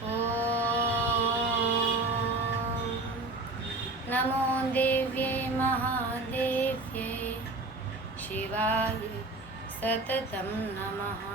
ॐ नमो देव्यै महादेव्यै शिवाय सततं नमः।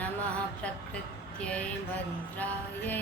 नमः प्रकृत्यै भद्रायै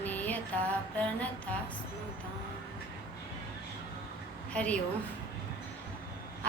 नियता प्रणता स्मृता। हरिओम।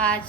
आज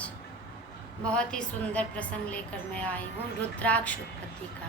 बहुत ही सुंदर प्रसंग लेकर मैं आई हूँ रुद्राक्ष उत्पत्ति का,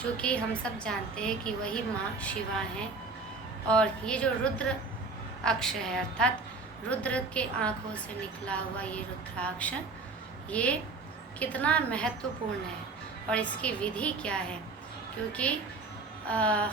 चूँकि हम सब जानते हैं कि वही माँ शिवा हैं। और ये जो रुद्र अक्ष है अर्थात रुद्र के आँखों से निकला हुआ ये रुद्राक्ष, ये कितना महत्वपूर्ण है और इसकी विधि क्या है। क्योंकि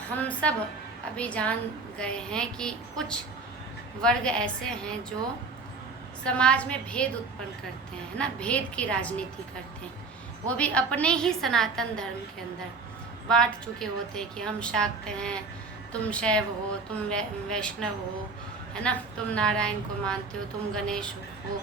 हम सब अभी जान गए हैं कि कुछ वर्ग ऐसे हैं जो समाज में भेद उत्पन्न करते हैं, है ना, भेद की राजनीति करते हैं। वो भी अपने ही सनातन धर्म के अंदर बांट चुके होते हैं कि हम शाक्त हैं, तुम शैव हो, तुम वैष्णव हो, है ना, तुम नारायण को मानते हो, तुम गणेश हो।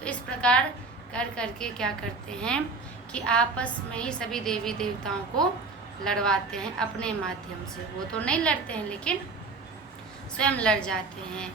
तो इस प्रकार कर करके क्या करते हैं कि आपस में ही सभी देवी देवताओं को लड़वाते हैं अपने माध्यम से। वो तो नहीं लड़ते हैं लेकिन स्वयं लड़ जाते हैं।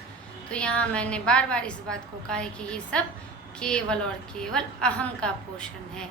तो यहाँ मैंने बार बार इस बात को कहा है कि ये सब केवल और केवल अहम का पोषण है।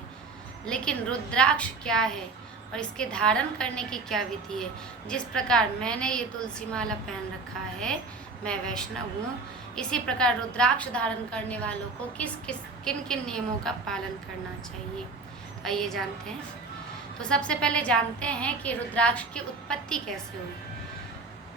लेकिन रुद्राक्ष क्या है और इसके धारण करने की क्या विधि है। जिस प्रकार मैंने ये तुलसी माला पहन रखा है, मैं वैष्णव हूँ, इसी प्रकार रुद्राक्ष धारण करने वालों को किन किन नियमों का पालन करना चाहिए, तो आइए जानते हैं। तो सबसे पहले जानते हैं कि रुद्राक्ष की उत्पत्ति कैसे हुई।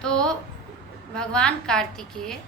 तो भगवान कार्तिकेय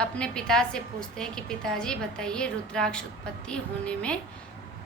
अपने पिता से पूछते हैं कि पिताजी बताइए रुद्राक्ष उत्पत्ति होने में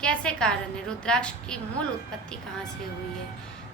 कैसे कारण है, रुद्राक्ष की मूल उत्पत्ति कहाँ से हुई है।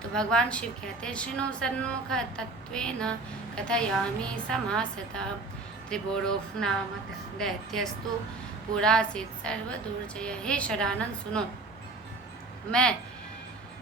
तो भगवान शिव कहते हैं शृणु सन्मुख तत्वेन कथयामि समासतः त्रिपुरो नाम दैत्यस्तु पुरासित सर्वदुर्जय। हे शरानंद सुनो, मैं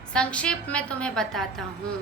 संक्षेप में तुम्हें बताता हूँ।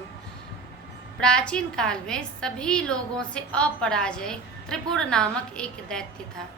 प्राचीन काल में सभी लोगों से अपराजय त्रिपुर नामक एक दैत्य था,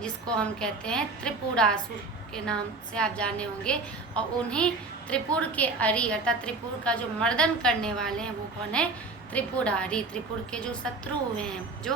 जिसको हम कहते हैं त्रिपुरासुर के नाम से आप जाने होंगे। और उन्हीं त्रिपुर के अरी अर्थात त्रिपुर का जो मर्दन करने वाले हैं वो कौन है, त्रिपुरारी। त्रिपुर के जो शत्रु हुए हैं, जो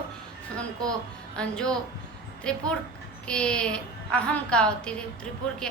उनको त्रिपुर के अहम का, त्रिपुर के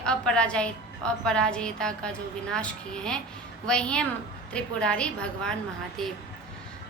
अपराजयता का जो विनाश किए हैं, वही हैं त्रिपुरारी भगवान महादेव।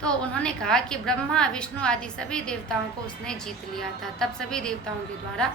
तो उन्होंने कहा कि ब्रह्मा विष्णु आदि सभी देवताओं को उसने जीत लिया था। तब सभी देवताओं के द्वारा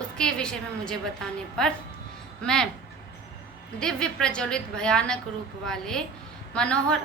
उसके विषय में मुझे बताने पर मैं दिव्य प्रज्वलित भयानक रूप वाले मनोहर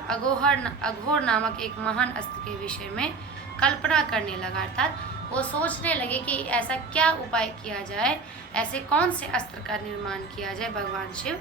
अघोर नामक एक महान अस्त्र के विषय में कल्पना करने लगा। अर्थात वो सोचने लगे कि ऐसा क्या उपाय किया जाए, ऐसे कौन से अस्त्र का निर्माण किया जाए भगवान शिव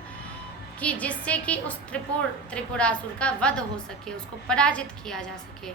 कि जिससे कि उस त्रिपुरासुर का वध हो सके, उसको पराजित किया जा सके।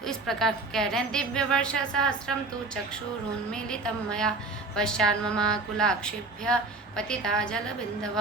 तो इस प्रकार कह रहे हैं दिव्य वर्ष सहस्रम तु चक्षुरुन्मीलितं मया पश्चान्ममाकुलाक्षेभ्य पतिता जल बिंदव।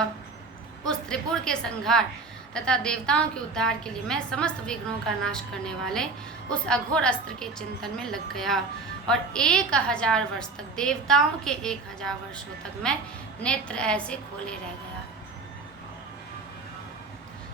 उस त्रिपुर के संहार तथा देवताओं के उद्धार के लिए मैं समस्त विघ्नों का नाश करने वाले उस अघोर अस्त्र के चिंतन में लग गया और 1000 वर्ष तक, देवताओं के 1000 वर्षों तक मैं नेत्र ऐसे खोले रह गया।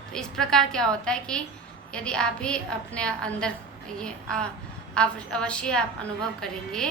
तो इस प्रकार क्या होता है कि यदि आप भी अपने अंदर ये अवश्य आप अनुभव करेंगे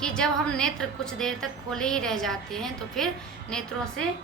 कि जब हम नेत्र कुछ देर तक खोले ही रह जाते हैं तो फिर नेत्रों से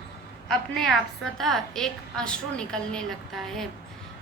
अपने आप स्वतः एक अश्रु निकलने लगता है।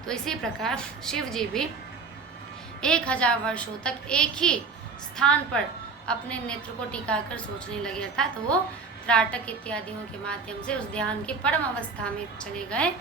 तो इसी प्रकार शिव जी भी 1000 वर्षों तक एक ही स्थान पर अपने नेत्र को टिकाकर सोचने लगे। अर्थात वो त्राटक इत्यादियों के माध्यम से उस ध्यान की परम अवस्था में चले गए,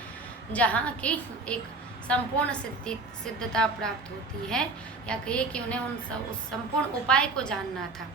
जहाँ की एक संपूर्ण सिद्धता प्राप्त होती है, या कहिए कि उन्हें उस संपूर्ण उपाय को जानना था।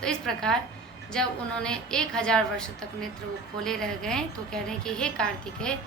तो इस प्रकार जब उन्होंने 1000 वर्ष तक नेत्र वो खोले रह गए तो कह रहे हैं कि हे कार्तिकेय,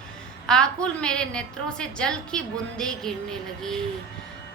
आकुल मेरे नेत्रों से जल की बूंदें गिरने लगी।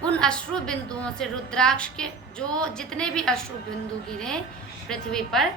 उन अश्रु बिंदुओं से रुद्राक्ष के जो जितने भी अश्रु बिंदु गिरे पृथ्वी पर,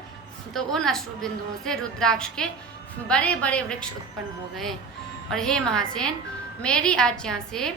तो उन अश्रु बिंदुओं से रुद्राक्ष के बड़े बड़े वृक्ष उत्पन्न हो गए। और हे महासेन, मेरी आज्ञा से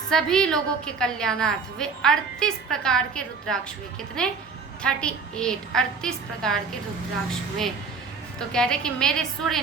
सभी लोगों के कल्याणार्थ वे 38 प्रकार के रुद्राक्ष हुए। कितने? 38 प्रकार के रुद्राक्ष हुए। तो कह रहे कि मेरे सूर्य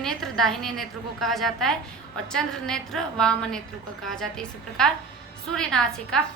नेत्र दाहिने नेत्र को कहा जाता है और चंद्र नेत्र वाम नेत्र को कहा जाता है। इसी प्रकार सूर्य नासिका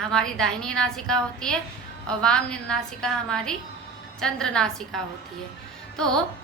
हमारी दाहिनी नासिका होती है और वाम नासिका हमारी चंद्र नासिका होती है। तो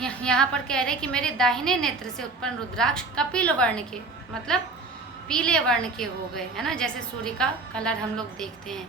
यहाँ पर कह रहे कि मेरे दाहिने नेत्र से उत्पन्न रुद्राक्ष कपिल वर्ण के मतलब पीले वर्ण के हो गए, है ना, जैसे सूर्य का कलर हम लोग देखते हैं।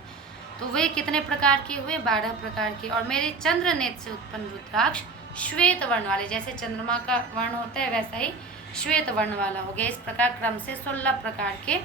तो वे कितने प्रकार के हुए? 12 प्रकार के। और मेरे चंद्र नेत्र से उत्पन्न रुद्राक्ष श्वेत वर्ण वाले, जैसे चंद्रमा का वर्ण होता है वैसा ही श्वेत वर्ण वाला हो गया। इस प्रकार क्रम से 16 प्रकार के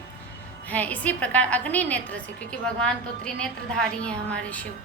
हैं। इसी प्रकार अग्नि नेत्र से, क्योंकि भगवान तो त्रिनेत्रधारी हैं हमारे शिव,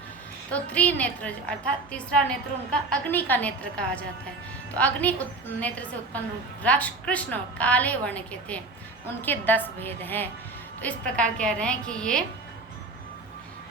तो त्रिनेत्र अर्थात तीसरा नेत्र उनका अग्नि का नेत्र कहा जाता है। तो अग्नि नेत्र से उत्पन्न रुद्राक्ष कृष्ण और काले वर्ण के थे, उनके 10 भेद हैं। तो इस प्रकार कह रहे हैं कि ये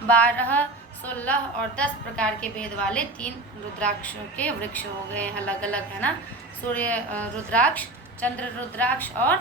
12, 16 और 10 प्रकार के भेद वाले 3 रुद्राक्षों के वृक्ष हो गए अलग अलग, है ना, सूर्य रुद्राक्ष, चंद्र रुद्राक्ष और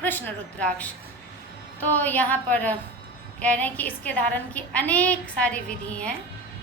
कृष्ण रुद्राक्ष। तो यहाँ पर कह रहे हैं कि इसके धारण की अनेक सारी विधि हैं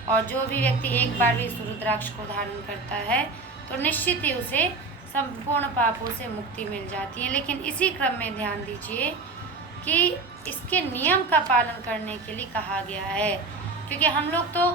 और जो भी व्यक्ति एक बार भी इस रुद्राक्ष को धारण करता है तो निश्चित ही उसे संपूर्ण पापों से मुक्ति मिल जाती है। लेकिन इसी क्रम में ध्यान दीजिए कि इसके नियम का पालन करने के लिए कहा गया है, क्योंकि हम लोग तो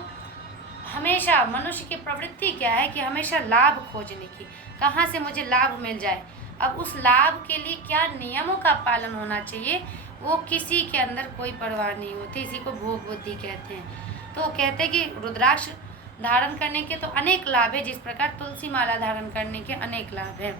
हमेशा, मनुष्य की प्रवृत्ति क्या है कि हमेशा लाभ खोजने की, कहाँ से मुझे लाभ मिल जाए। अब उस लाभ के लिए क्या नियमों का पालन होना चाहिए, वो किसी के अंदर कोई परवाह नहीं होती। इसी को भोग बुद्धि कहते हैं। तो कहते हैं कि रुद्राक्ष धारण करने के तो अनेक लाभ है, जिस प्रकार तुलसी माला धारण करने के अनेक लाभ है,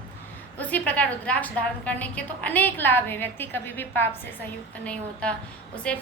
उसी प्रकार रुद्राक्ष धारण करने के तो अनेक लाभ है। व्यक्ति कभी भी पाप से संयुक्त नहीं होता। उसे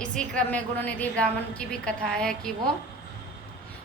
इसी क्रम में गुणनिधि ब्राह्मण की भी कथा है कि वो,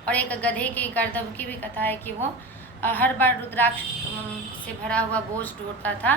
और एक गधे की गर्दभ की भी कथा है कि वो हर बार रुद्राक्ष से भरा हुआ बोझ ढोता था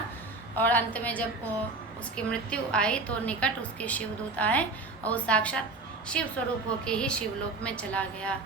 और अंत में जब उसकी मृत्यु आई तो निकट उसके शिवदूत आए और वो साक्षात शिव स्वरूप होके ही शिवलोक में चला गया।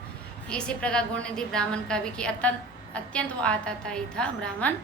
इसी प्रकार गुणनिधि ब्राह्मण का भी कि अत्यंत वो आताताई था ब्राह्मण,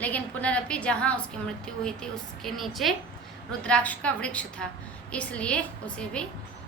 लेकिन पुनरअपि जहाँ उसकी मृत्यु हुई थी उसके नीचे रुद्राक्ष का वृक्ष था, इसलिए उसे भी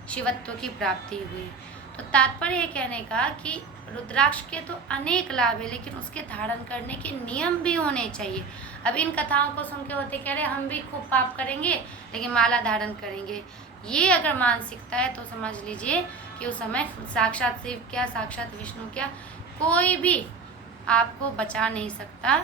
शिवत्व की प्राप्ति हुई। तो तात्पर्य ये कहने का कि रुद्राक्ष के तो अनेक लाभ है, लेकिन उसके धारण करने के नियम भी होने चाहिए। अब इन कथाओं को सुन के होते कह रहे हम भी खूब पाप करेंगे लेकिन माला धारण करेंगे, ये अगर मानसिकता है तो समझ लीजिए कि उस समय साक्षात शिव क्या, साक्षात विष्णु क्या, कोई भी आपको बचा नहीं सकता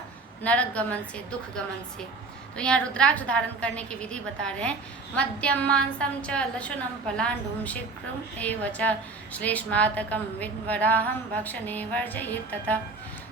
नरक गमन से, दुख गमन से। तो यहाँ रुद्राक्ष धारण करने की विधि बता रहे हैं। मध्यम मांसम च लशुनम पलांडुम शीघ्रम एव च श्लेष्मातकम विद्वराहम भक्षणे वर्जयेत् तथा।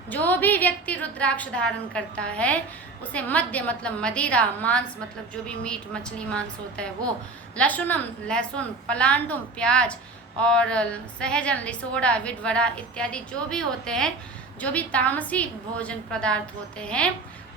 जो भी व्यक्ति रुद्राक्ष धारण करता है उसे मध्य मतलब मदिरा, मांस मतलब जो भी मीट मछली मांस होता है वो, लशुनम लहसुन, पलांडुम प्याज और सहजन लिसोड़ा विडवड़ा इत्यादि जो भी होते हैं, जो भी तामसी भोजन पदार्थ होते हैं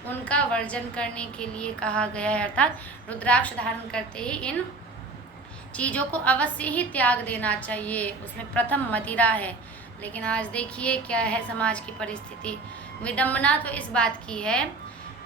उनका वर्जन करने के लिए कहा गया है। अर्थात रुद्राक्ष धारण करते ही इन चीज़ों को अवश्य ही त्याग देना चाहिए। उसमें प्रथम मदिरा है। लेकिन आज देखिए क्या है समाज की परिस्थिति। विडंबना तो इस बात की है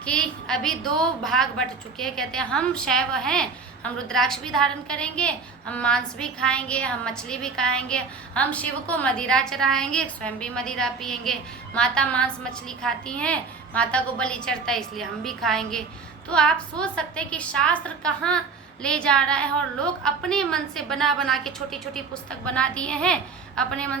कि अभी 2 भाग बट चुके हैं। कहते हैं हम शैव हैं, हम रुद्राक्ष भी धारण करेंगे, हम मांस भी खाएंगे, हम मछली भी खाएंगे, हम शिव को मदिरा चढ़ाएंगे, स्वयं भी मदिरा पिएंगे। माता मांस मछली खाती हैं, माता को बलि चढ़ता है इसलिए हम भी खाएंगे। तो आप सोच सकते हैं कि शास्त्र कहाँ ले जा रहा है, और लोग अपने मन से बना बना के छोटी छोटी पुस्तक बना दिए हैं, अपने मन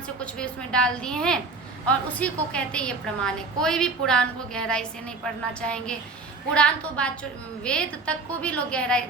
से कुछ भी उसमें डाल दिए हैं और उसी को कहते ये प्रमाण है। कोई भी पुराण को गहराई से नहीं पढ़ना चाहेंगे। पुराण तो बात, वेद तक को भी लोग गहराई,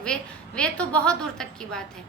वेद तो बहुत दूर तक की बात है।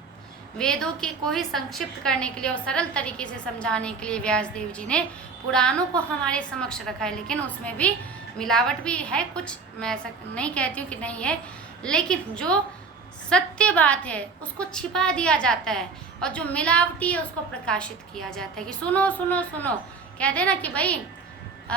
वेदों के को ही संक्षिप्त करने के लिए और सरल तरीके से समझाने के लिए व्यास देव जी ने पुराणों को हमारे समक्ष रखा है। लेकिन उसमें भी मिलावट भी है कुछ, मैं ऐसा नहीं कहती हूँ कि नहीं है, लेकिन जो सत्य बात है उसको छिपा दिया जाता है और जो मिलावटी है उसको प्रकाशित किया जाता है कि सुनो सुनो सुनो। कह देना कि भाई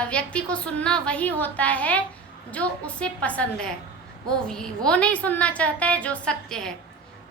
व्यक्ति को सुनना वही होता है जो उसे पसंद है, वो नहीं सुनना चाहता है जो सत्य है,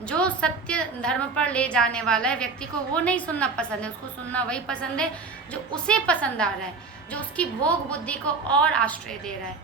जो सत्य धर्म पर ले जाने वाला है व्यक्ति को वो नहीं सुनना पसंद है। उसको सुनना वही पसंद है जो उसे पसंद आ रहा है, जो उसकी भोग बुद्धि को और आश्रय दे रहा है।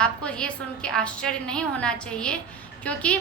आपको ये सुन के आश्चर्य नहीं होना चाहिए, क्योंकि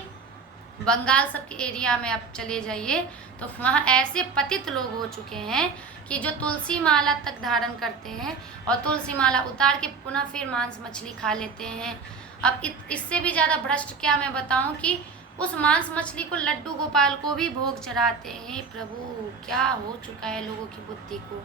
बंगाल सब के एरिया में आप चले जाइए तो वहाँ ऐसे पतित लोग हो चुके हैं कि कि जो तुलसी माला तक धारण करते हैं और तुलसी माला उतार के पुनः फिर मांस मछली खा लेते हैं। अब इससे भी ज़्यादा भ्रष्ट क्या मैं बताऊं कि उस मांस मछली को लड्डू गोपाल को भी भोग चढ़ाते हैं। प्रभु, क्या हो चुका है लोगों की बुद्धि को।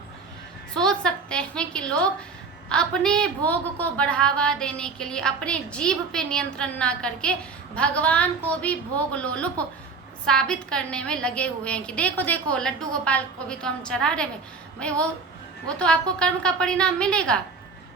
सोच सकते हैं कि लोग अपने भोग को बढ़ावा देने के लिए अपने जीभ पे नियंत्रण ना करके भगवान को भी भोग लोलुप साबित करने में लगे हुए हैं कि देखो देखो लड्डू गोपाल को भी तो हम चढ़ा रहे हैं। भाई वो तो आपको कर्म का परिणाम मिलेगा।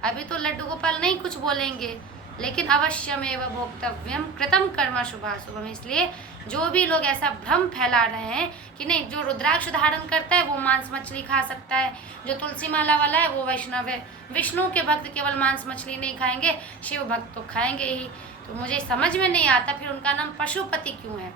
अभी तो लड्डू गोपाल नहीं कुछ बोलेंगे, लेकिन अवश्यमेव भोक्तव्यम कृतम कर्म शुभाशुभम। इसलिए जो भी लोग ऐसा भ्रम फैला रहे हैं कि नहीं जो रुद्राक्ष धारण करता है वो मांस मछली खा सकता है, जो तुलसी माला वाला है वो वैष्णव है, विष्णु के भक्त केवल मांस मछली नहीं खाएंगे, शिव भक्त तो खाएंगे ही। तो मुझे समझ में नहीं आता फिर उनका नाम पशुपति क्यों है।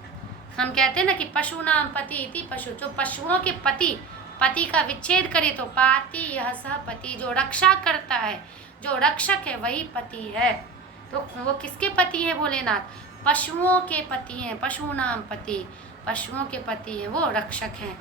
हम कहते हैं ना कि पशु नाम पति इति पशु, जो पशुओं के पति का विच्छेद करे तो पाति यह सह पति, जो रक्षा करता है जो रक्षक है वही पति है। तो वो किसके पति हैं भोलेनाथ? पशुओं के पति हैं, पशु नाम पति, पशुओं के पति हैं, वो रक्षक हैं।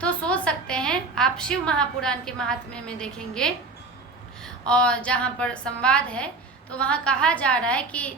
तो सोच सकते हैं आप शिव महापुराण के महात्म्य में देखेंगे और जहाँ पर संवाद है तो वहाँ कहा जा रहा है कि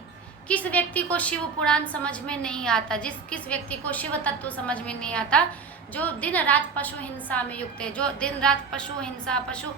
किस व्यक्ति को शिव पुराण समझ में नहीं आता, किस व्यक्ति को शिव तत्व समझ में नहीं आता, जो दिन रात पशु हिंसा में युक्त है, जो दिन रात पशु हिंसा पशु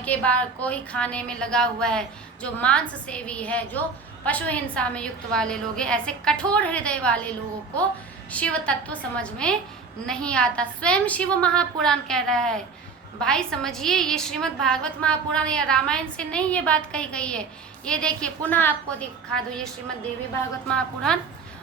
के बाल को ही खाने में लगा हुआ है, जो मांस सेवी है, जो पशु हिंसा में युक्त वाले लोग हैं, ऐसे कठोर हृदय वाले लोगों को शिव तत्व समझ में नहीं आता। स्वयं शिव महापुराण कह रहा है। भाई समझिए, ये श्रीमद् भागवत महापुराण या रामायण से नहीं ये बात कही गई है। ये देखिए पुनः आपको दिखा दूँ ये श्रीमद् देवी भागवत महापुराण,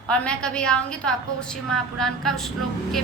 और मैं कभी आऊँगी तो आपको उस शिव महापुराण का उस श्लोक के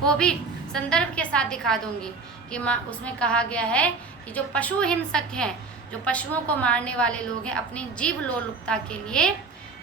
को भी संदर्भ के साथ दिखा दूँगी कि उसमें कहा गया है कि जो पशु हिंसक हैं, जो पशुओं को मारने वाले लोग हैं अपनी जीव लोलुपता के लिए,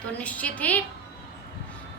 तो निश्चित ही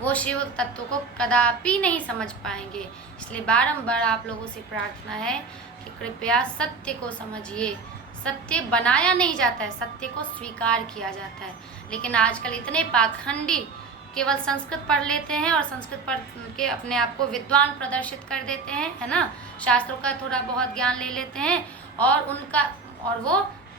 वो शिव तत्व को कदापि नहीं समझ पाएंगे। इसलिए बारंबार आप लोगों से प्रार्थना है कि कृपया सत्य को समझिए। सत्य बनाया नहीं जाता है, सत्य को स्वीकार किया जाता है। लेकिन आजकल इतने पाखंडी केवल संस्कृत पढ़ लेते हैं और संस्कृत पढ़ के अपने आप को विद्वान प्रदर्शित कर देते हैं, है ना, शास्त्रों का थोड़ा बहुत ज्ञान ले लेते हैं और वो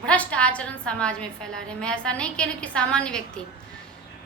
भ्रष्ट आचरण समाज में फैला रहे। मैं ऐसा नहीं कह रही कि सामान्य व्यक्ति,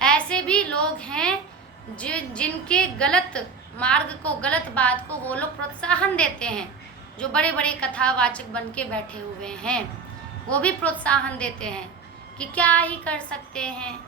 ऐसे भी लोग हैं जिनके गलत मार्ग को, गलत बात को वो लोग प्रोत्साहन देते हैं, जो बड़े बड़े कथावाचक बन के बैठे हुए हैं, वो भी प्रोत्साहन देते हैं कि क्या ही कर सकते हैं।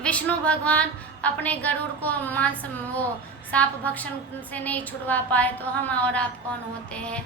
विष्णु भगवान अपने गरुड़ को मांस वो सांप भक्षण से नहीं छुड़वा पाए तो हम और आप कौन होते हैं।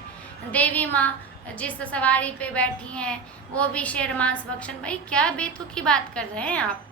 देवी माँ जिस सवारी पे बैठी हैं वो भी शेर मांस भक्षण। भाई क्या बेतुकी बात कर रहे हैं आप।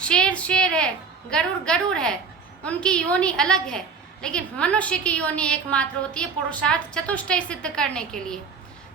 शेर शेर है, गरुड़ गरुड़ है, उनकी योनि अलग है, लेकिन मनुष्य की योनि एकमात्र होती है पुरुषार्थ चतुष्टय सिद्ध करने के लिए।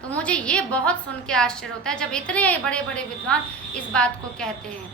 तो मुझे ये बहुत सुन के आश्चर्य होता है जब इतने बड़े बड़े विद्वान इस बात को कहते हैं।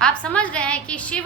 आप समझ रहे हैं कि शिव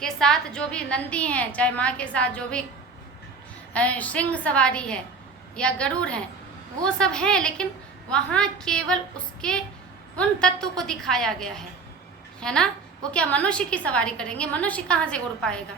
के साथ जो भी नंदी हैं, चाहे माँ के साथ जो भी सिंह सवारी है या गरुड़ हैं, वो सब हैं, लेकिन वहाँ केवल उसके उन तत्व को दिखाया गया है ना। वो क्या मनुष्य की सवारी करेंगे? मनुष्य कहाँ से उड़ पाएगा?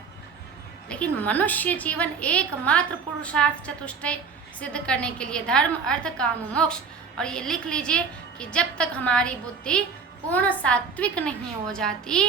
लेकिन मनुष्य जीवन एकमात्र पुरुषार्थ चतुष्टय सिद्ध करने के लिए धर्म अर्थ काम मोक्ष। और ये लिख लीजिए कि जब तक हमारी बुद्धि पूर्ण सात्विक नहीं हो जाती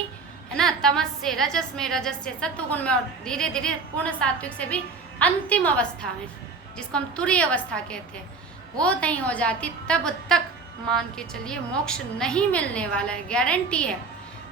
है ना, तमस से रजस में, रजस से सत्वगुण में, और धीरे धीरे पूर्ण सात्विक से भी अंतिम अवस्था में, जिसको हम तुरीय अवस्था कहते हैं, वो नहीं हो जाती, तब तक मान के चलिए मोक्ष नहीं मिलने वाला है, गारंटी है।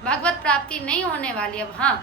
भगवत प्राप्ति नहीं होने वाली। अब हाँ,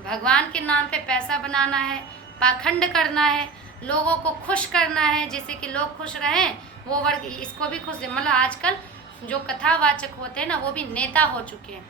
भगवान के नाम पे पैसा बनाना है, पाखंड करना है, लोगों को खुश करना है, जिससे कि लोग खुश रहें, वो वर्ग इसको भी खुश दे। मतलब आजकल जो कथावाचक होते हैं ना, वो भी नेता हो चुके हैं।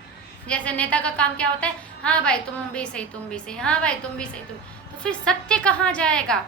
जैसे नेता का काम क्या होता है, हाँ भाई तुम भी सही, तुम भी सही, हाँ भाई तुम भी सही, तुम। तो फिर सत्य कहाँ जाएगा?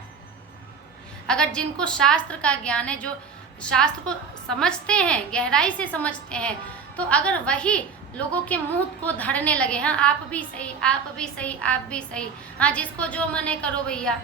अगर जिनको शास्त्र का ज्ञान है, जो शास्त्र को समझते हैं, गहराई से समझते हैं, तो अगर वही लोगों के मुंह को धरने लगे, हाँ आप भी सही, आप भी सही, आप भी सही, हाँ जिसको जो मने करो भैया,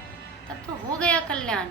तब तो हो गया कल्याण।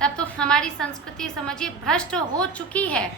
तब तो हमारी संस्कृति समझिए भ्रष्ट हो चुकी है।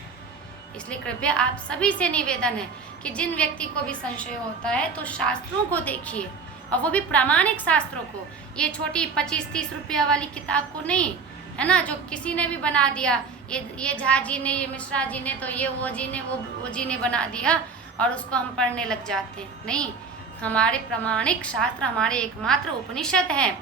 इसलिए कृपया आप सभी से निवेदन है कि जिन व्यक्ति को भी संशय होता है तो शास्त्रों को देखिए, और वो भी प्रामाणिक शास्त्रों को, ये छोटी 25-30 रुपया वाली किताब को नहीं। है ना, जो किसी ने भी बना दिया, ये झा जी ने, ये मिश्रा जी ने, तो ये वो जी ने, वो जी ने बना दिया और उसको हम पढ़ने लग जाते हैं। नहीं, हमारे प्रमाणिक शास्त्र हमारे एकमात्र उपनिषद हैं,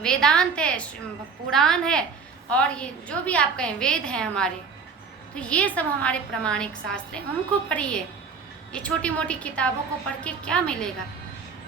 वेदांत है, पुराण है, और ये जो भी आप कहें वेद हैं हमारे, तो ये सब हमारे प्रमाणिक शास्त्र हैं, उनको पढ़िए। ये छोटी मोटी किताबों को पढ़ के क्या मिलेगा,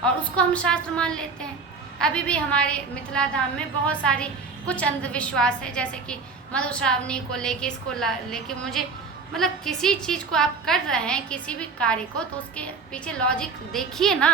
और उसको हम शास्त्र मान लेते हैं। अभी भी हमारे मिथिला धाम में बहुत सारी कुछ अंधविश्वास है, जैसे कि मधुश्रावणी को लेके, इसको लेके, मुझे मतलब किसी चीज़ को आप कर रहे हैं, किसी भी कार्य को, तो उसके पीछे लॉजिक देखिए ना,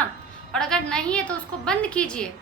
और अगर नहीं है तो उसको बंद कीजिए।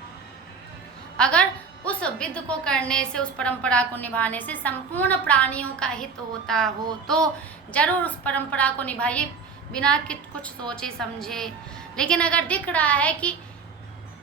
अगर उस विधि को करने से, उस परंपरा को निभाने से संपूर्ण प्राणियों का हित होता हो तो जरूर उस परंपरा को निभाइए, बिना कुछ सोचे समझे। लेकिन अगर दिख रहा है कि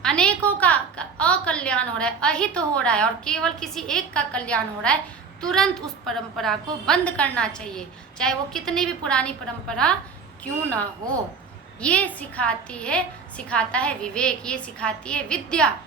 अनेकों का अकल्याण हो रहा है, अहित हो रहा है, और केवल किसी एक का कल्याण हो रहा है, तुरंत उस परंपरा को बंद करना चाहिए, चाहे वो कितनी भी पुरानी परंपरा क्यों ना हो। ये सिखाता है विवेक, ये सिखाती है विद्या,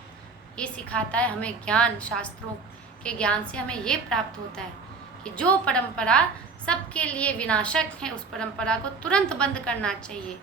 ये सिखाता है हमें ज्ञान। शास्त्रों के ज्ञान से हमें ये प्राप्त होता है कि जो परंपरा सबके लिए विनाशक है, उस परंपरा को तुरंत बंद करना चाहिए,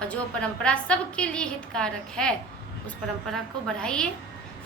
और जो परंपरा सबके लिए हितकारक है, उस परंपरा को बढ़ाइए।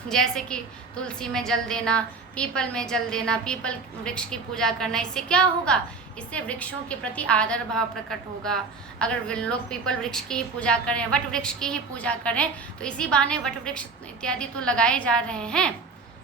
जैसे कि तुलसी में जल देना, पीपल में जल देना, पीपल वृक्ष की पूजा करना, इससे क्या होगा? इससे वृक्षों के प्रति आदर भाव प्रकट होगा। अगर लोग पीपल वृक्ष की ही पूजा करें, वट वृक्ष की ही पूजा करें, तो इसी बहाने वट वृक्ष इत्यादि तो लगाए जा रहे हैं,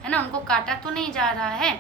है ना, उनको काटा तो नहीं जा रहा है।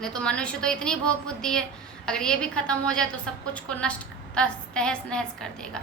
नहीं तो मनुष्य तो इतनी भोग बुद्धि है, अगर ये भी खत्म हो जाए तो सब कुछ को नष्ट तहस नहस कर देगा।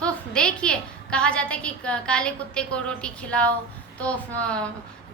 तो देखिए, कहा जाता है कि काले कुत्ते को रोटी खिलाओ, तो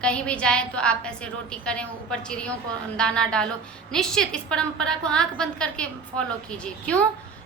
कहीं भी जाएं तो आप ऐसे रोटी करें, ऊपर चिड़ियों को दाना डालो। निश्चित इस परंपरा को आंख बंद करके फॉलो कीजिए। क्यों?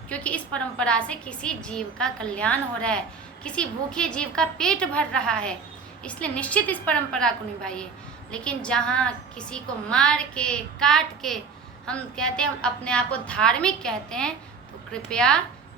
क्योंकि इस परंपरा से किसी जीव का कल्याण हो रहा है, किसी भूखे जीव का पेट भर रहा है, इसलिए निश्चित इस परंपरा को निभाइए। लेकिन जहाँ किसी को मार के, काट के हम कहते हैं, हम अपने आप को धार्मिक कहते हैं, तो कृपया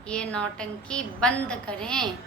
ये नौटंकी बंद करें।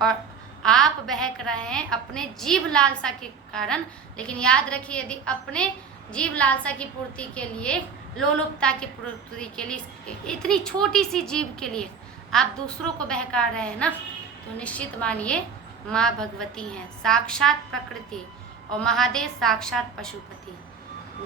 और आप बहक रहे हैं अपने जीव लालसा के कारण, लेकिन याद रखिए, यदि अपने जीव लालसा की पूर्ति के लिए, लोलुपता की पूर्ति के लिए, इतनी छोटी सी जीव के लिए आप दूसरों को बहका रहे हैं ना, तो निश्चित मानिए माँ भगवती हैं, साक्षात प्रकृति, और महादेव साक्षात पशुपति।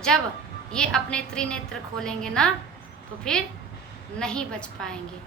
जब ये अपने त्रिनेत्र खोलेंगे ना, तो फिर नहीं बच पाएंगे।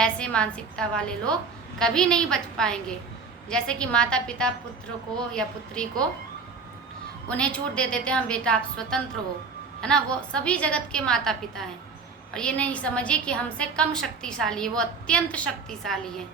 ऐसे मानसिकता वाले लोग कभी नहीं बच पाएंगे। जैसे कि माता पिता पुत्र को या पुत्री को उन्हें छूट दे देते हैं, हम बेटा आप स्वतंत्र हो, है ना, वो सभी जगत के माता पिता हैं, और ये नहीं समझिए कि हमसे कम शक्तिशाली है, वो अत्यंत शक्तिशाली है।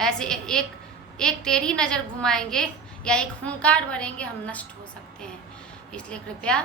ऐसे एक टेढ़ी नज़र घुमाएंगे या एक हुंकार भरेंगे, हम नष्ट हो सकते हैं। इसलिए कृपया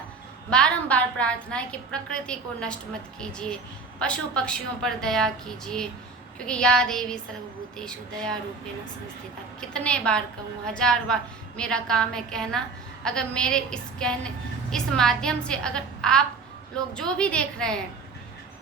बारंबार प्रार्थना है कि प्रकृति को नष्ट मत कीजिए, पशु पक्षियों पर दया कीजिए, क्योंकि या देवी सर्वभूतेषु दया रूपेण संस्थिता। कितने बार कहूँ, 1000 बार मेरा काम है कहना। अगर मेरे इस माध्यम से अगर आप लोग जो भी देख रहे हैं,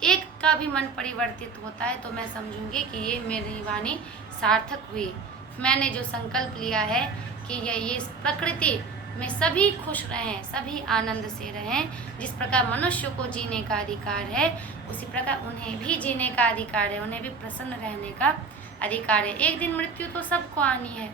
एक का भी मन परिवर्तित होता है, तो मैं समझूंगी कि ये मेरी वाणी सार्थक हुई। मैंने जो संकल्प लिया है कि ये प्रकृति में सभी खुश रहें, सभी आनंद से रहें, जिस प्रकार मनुष्य को जीने का अधिकार है, उसी प्रकार उन्हें भी जीने का अधिकार है, उन्हें भी प्रसन्न रहने का अधिकार है। एक दिन मृत्यु तो सबको आनी है,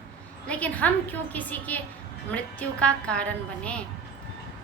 लेकिन हम क्यों किसी के मृत्यु का कारण बने?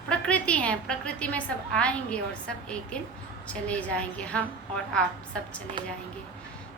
प्रकृति है, प्रकृति में सब आएंगे और सब एक दिन चले जाएंगे, हम और आप सब चले जाएंगे।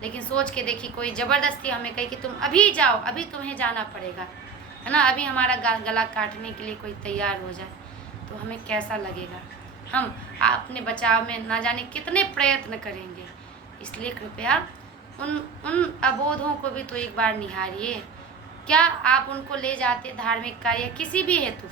लेकिन सोच के देखिए, कोई ज़बरदस्ती हमें कहे कि तुम अभी जाओ, अभी तुम्हें जाना पड़ेगा, है ना, अभी हमारा गला काटने के लिए कोई तैयार हो जाए, तो हमें कैसा लगेगा? हम अपने बचाव में ना जाने कितने प्रयत्न करेंगे। इसलिए कृपया उन अबोधों को भी तो एक बार निहारिए। क्या आप उनको ले जाते धार्मिक कार्य किसी भी हेतु,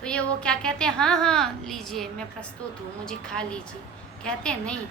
तो ये वो क्या कहते हैं, हाँ हाँ लीजिए, मैं प्रस्तुत हूँ, मुझे खा लीजिए, कहते हैं? नहीं,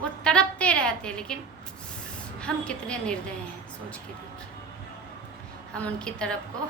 वो तड़पते रहते। लेकिन हम कितने निर्दय हैं, सोच के देखिए। हम उनकी तरफ को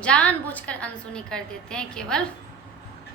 जानबूझकर अनसुनी कर देते हैं, केवल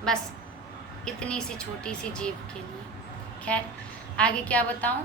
बस इतनी सी छोटी सी जीव के लिए। खैर, आगे क्या बताऊं?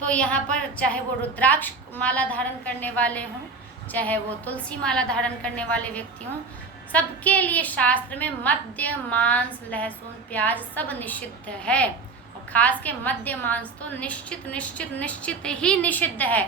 तो यहाँ पर चाहे वो रुद्राक्ष माला धारण करने वाले हों, चाहे वो तुलसी माला धारण करने वाले व्यक्ति हों, सबके लिए शास्त्र में मद्य, मांस, लहसुन, प्याज सब निषिद्ध है। और खास के मद्य मांस तो निश्चित निश्चित निश्चित ही निषिद्ध है,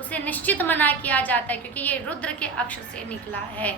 उसे निश्चित मना किया जाता है, क्योंकि ये रुद्र के अक्ष से निकला है,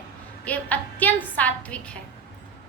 ये अत्यंत सात्विक है।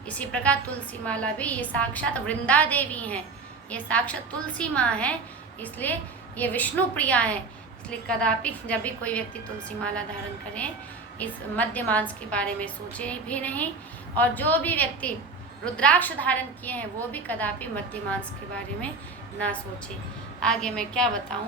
इसी प्रकार तुलसी माला भी, ये साक्षात वृंदा देवी हैं, ये साक्षात तुलसी माँ हैं, इसलिए ये विष्णु प्रिया हैं। इसलिए कदापि जब भी कोई व्यक्ति तुलसी माला धारण करें, इस मद्य मांस के बारे में सोचे भी नहीं। और जो भी व्यक्ति रुद्राक्ष धारण किए हैं वो भी कदापि मद्य मांस के बारे में ना सोचे। आगे मैं क्या बताऊं,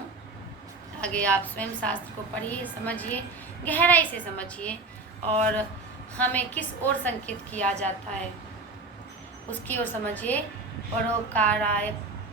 आगे आप स्वयं शास्त्र को पढ़िए, समझिए, गहराई से समझिए, और हमें किस ओर संकेत किया जाता है उसकी ओर समझिए।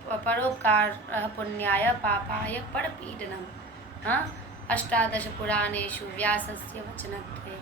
परोपकार पुण्याय पापाय परपीडनम। हाँ, 18 पुराणेषु व्यासस्य वचनत्वे।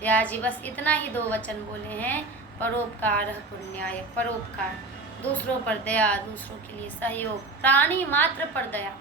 व्यास जी बस इतना ही 2 वचन बोले हैं, परोपकार पुण्याय, परोपकार, दूसरों पर दया, दूसरों के लिए सहयोग, प्राणी मात्र पर दया,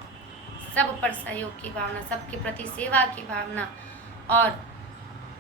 सब पर सहयोग की भावना, सबके प्रति सेवा की भावना, और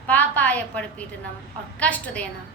पापाय परपीडनम, और कष्ट देना।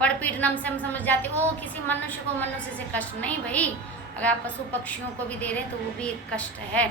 परपीडनम से हम समझ जाते ओ किसी मनुष्य को मनुष्य से कष्ट नहीं भाई, अगर आप पशु पक्षियों को भी दे रहे हैं तो वो भी एक कष्ट है,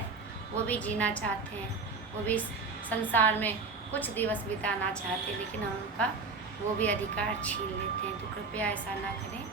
वो भी जीना चाहते हैं, वो भी संसार में कुछ दिवस बिताना चाहते हैं, लेकिन हम उनका वो भी अधिकार छीन लेते हैं, तो कृपया ऐसा ना करें।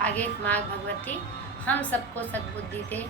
आगे माँ भगवती हम सबको सद्बुद्धि दे,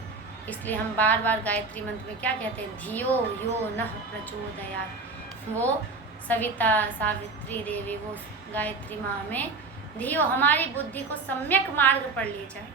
इसलिए हम बार बार गायत्री मंत्र में क्या कहते हैं, धियो यो नः प्रचोदयात्। वो सविता सावित्री देवी, वो गायत्री माँ में धियो हमारी बुद्धि को सम्यक मार्ग पर ले जाए।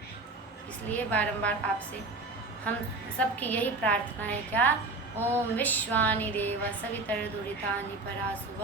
इसलिए बारंबार आपसे हम सबकी यही प्रार्थना है, क्या, ओम विश्वानि देव सवितर्दुरितानि परासुव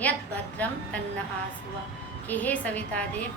यत् भद्रम तन्न आसुव, कि हे सविता देव,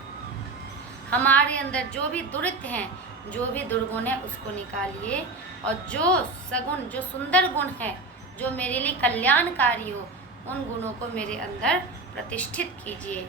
हमारे अंदर जो भी दुरित हैं, जो भी दुर्गुण है उसको निकालिए, और जो सगुण, जो सुंदर गुण है, जो मेरे लिए कल्याणकारी हो, उन गुणों को मेरे अंदर प्रतिष्ठित कीजिए।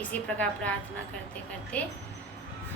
इसी प्रकार प्रार्थना करते करते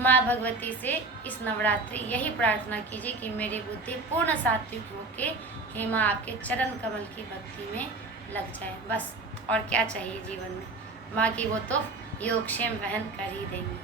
माँ भगवती से इस नवरात्रि यही प्रार्थना कीजिए कि मेरी बुद्धि पूर्ण सात्विक होके हे माँ आपके चरण कमल की भक्ति में लग जाए, बस और क्या चाहिए जीवन में। माँ की वो तो योगक्षेम वहन कर ही देंगी।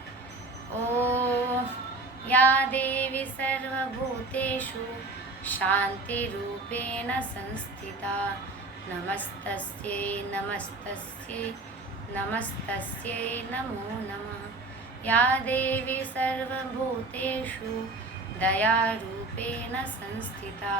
ओ या देवी सर्वभूतेषु शांतिरूपेण संस्थिता, नमस्तस्यै नमस्तस्यै नमस्तस्यै नमो नमः। या देवी सर्वभूतेषु दयारूपेण संस्थिता,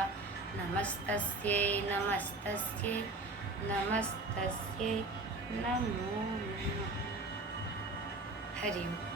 नमस्तस्यै नमस्तस्यै नमस्तस्यै नमो नमः। हरि ओम।